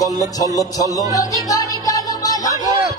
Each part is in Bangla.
কল্ল ছল্ল ছল্ল নদী করে টলমল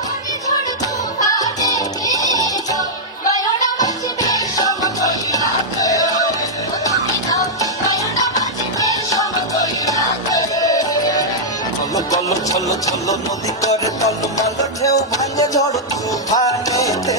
ভাঙে ঝড় তুফানে ভেজো বয়না মাঝি বেশম কইরা গে তুমি নাও বয়না মাঝি বেশম কইরা গে কল্ল কল্ল ছল্ল ছল্ল নদী করে টলমল ঢেউ ভাঙে ঝড় তুফানেতে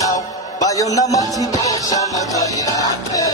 নাও বায়না মাঝি বেশম কইরা গে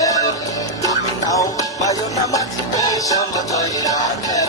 তুমি নাও বায়না মাঝি বেশম কইরা গে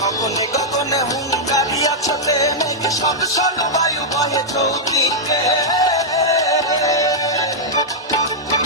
গগনে গগনে হুঙ্কারিয়া ছতে মেঘ সব সব বায়ু বহে চৌকিতে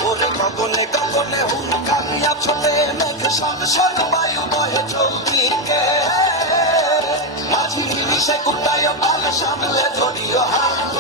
ওরে গগনে গগনে হুঙ্কারিয়া ছতে মেঘ সব সব বায়ু বহে চৌকিতে মাঝি মিশে কুটায় পাল সামলে ধরিও হাত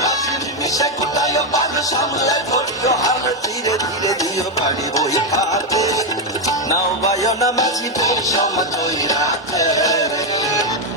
মাঝি মিশে কুটায় পাল সামলে ধরিও হাত ধীরে ধীরে দিও বাড়ি বই খাতে নাও বায়না মাঝি বেশম কইরা গে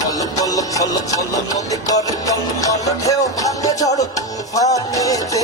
কল্ল কল্ল ছল্ল ছল্ল নদী করে টলমল ঢেউ ভাঙে ঝড় তুফানেতে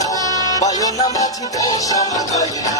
নাও বায়না মাঝি বেশম কইরা